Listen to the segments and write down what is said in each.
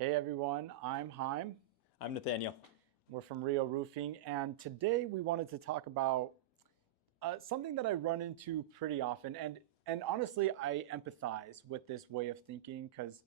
Hey everyone, I'm Chaim. I'm Nathanael. We're from Rio Roofing, and today we wanted to talk about something that I run into pretty often, and honestly, I empathize with this way of thinking because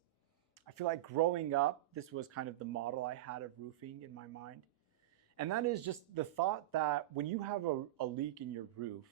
I feel like growing up, this was kind of the model I had of roofing in my mind, and that is just the thought that when you have a leak in your roof,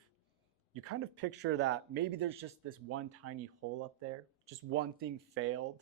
you kind of picture that maybe there's just this one tiny hole up there, just one thing failed,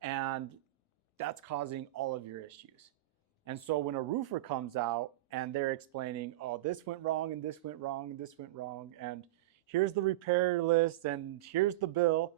and that's causing all of your issues. And so when a roofer comes out and they're explaining, oh, this went wrong and this went wrong and this went wrong, and here's the repair list and here's the bill,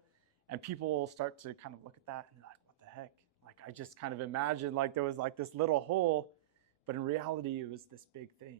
and people will start to kind of look at that and they're like, what the heck? Like I just kind of imagined like there was like this little hole, but in reality it was this big thing.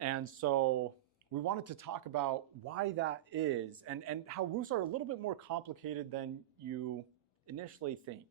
And so we wanted to talk about why that is and how roofs are a little bit more complicated than you initially think.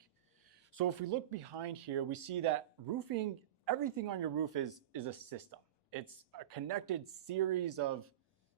So if we look behind here, we see that roofing, everything on your roof is a system. It's a connected series of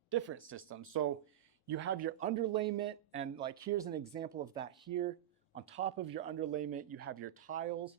different systems. So you have your underlayment, and like here's an example of that here. On top of your underlayment, you have your tiles,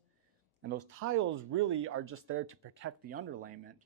and those tiles really are just there to protect the underlayment.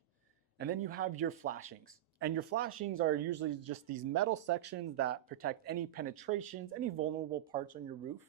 And then you have your flashings. And your flashings are usually just these metal sections that protect any penetrations, any vulnerable parts on your roof.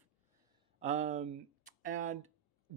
And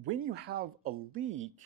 when you have a leak,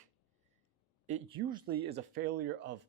it usually is a failure of,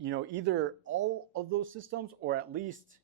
either all of those systems or at least,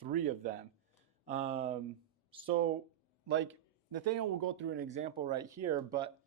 three of them. So like Nathaniel will go through an example right here, but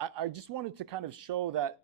I just wanted to kind of show that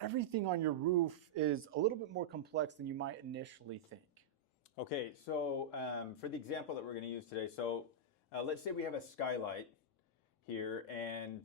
everything on your roof is a little bit more complex than you might initially think. Okay, so for the example that we're going to use today, so let's say we have a skylight here and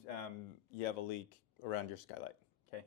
you have a leak around your skylight, okay?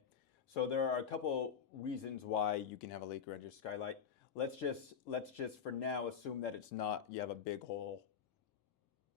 So there are a couple reasons why you can have a leak around your skylight. Let's just for now assume that it's not, you have a big hole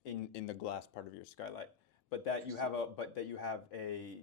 in the glass part of your skylight, but that you have a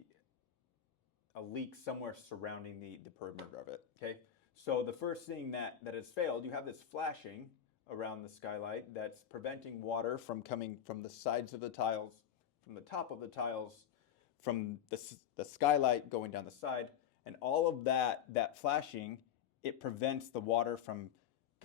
leak somewhere surrounding the perimeter of it, okay? So the first thing that has failed, you have this flashing around the skylight that's preventing water from coming from the sides of the tiles, from the top of the tiles, from the skylight going down the side, and all of that flashing, it prevents the water from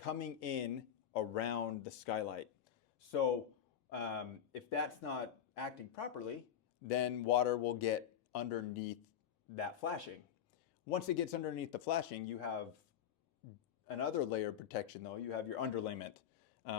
coming in around the skylight. So if that's not acting properly, then water will get underneath that flashing. Once it gets underneath the flashing, you have another layer of protection though. You have your underlayment,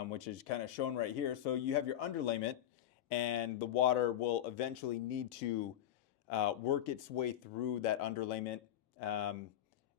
which is kind of shown right here. So you have your underlayment, and the water will eventually need to work its way through that underlayment.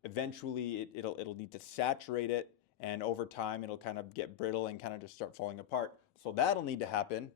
Eventually it'll need to saturate it, and over time it'll kind of get brittle and kind of just start falling apart. So that'll need to happen.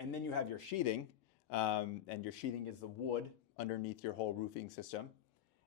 And then you have your sheathing, and your sheathing is the wood underneath your whole roofing system.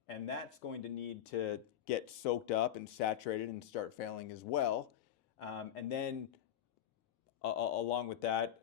And that's going to need to get soaked up and saturated and start failing as well. And then along with that,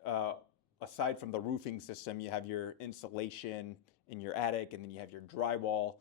aside from the roofing system, you have your insulation in your attic, and then you have your drywall.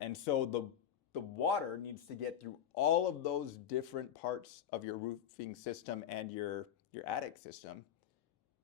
And so the water needs to get through all of those different parts of your roofing system and your attic system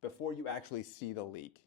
before you actually see the leak.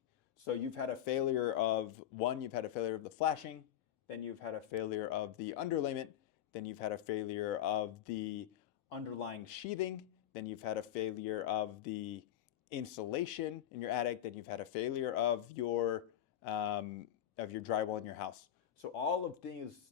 So you've had a failure of the flashing, then you've had a failure of the underlayment, then you've had a failure of the underlying sheathing, then you've had a failure of the insulation in your attic, then you've had a failure of your drywall in your house. So all of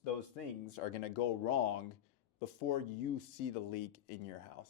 those things are going to go wrong before you see the leak in your house.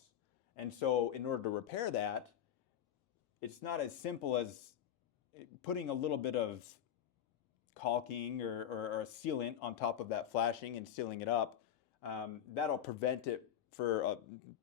And so in order to repair that, it's not as simple as putting a little bit of caulking or a sealant on top of that flashing and sealing it up. That'll prevent it for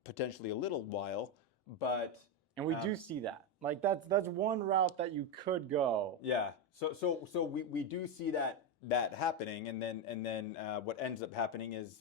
potentially a little while, but and we do see that. Like that's one route that you could go. Yeah. So we do see that happening, and then what ends up happening is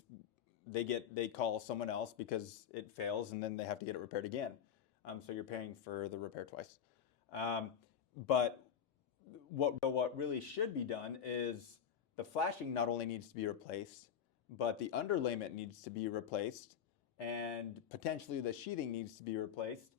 they call someone else because it fails, and then they have to get it repaired again. So you're paying for the repair twice. But what really should be done is the flashing not only needs to be replaced, but the underlayment needs to be replaced, and potentially the sheathing needs to be replaced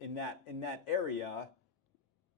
in that area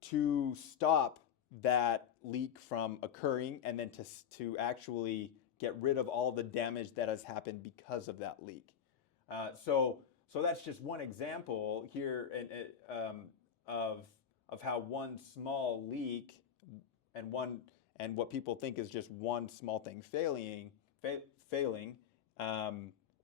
to stop that leak from occurring, and then to actually get rid of all the damage that has happened because of that leak. So that's just one example here of how one small leak and what people think is just one small thing failing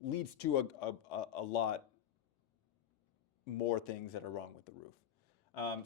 leads to a lot more things that are wrong with the roof.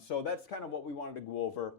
So that's kind of what we wanted to go over,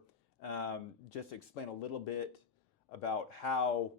just to explain a little bit about how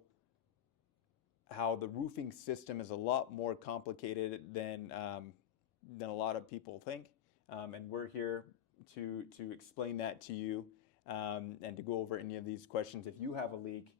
the roofing system is a lot more complicated than a lot of people think, and we're here to explain that to you, and to go over any of these questions. If you have a leak,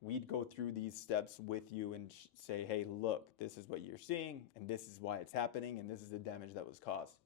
we'd go through these steps with you and say, hey, look, this is what you're seeing, and this is why it's happening, and this is the damage that was caused.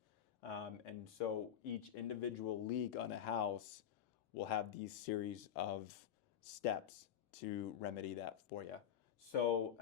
And so each individual leak on a house will have these series of steps to remedy that for you. So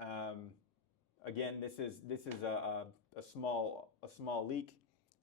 again, this is a small leak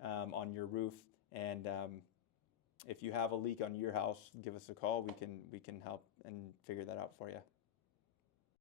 on your roof, and if you have a leak on your house, give us a call. We can help and figure that out for you.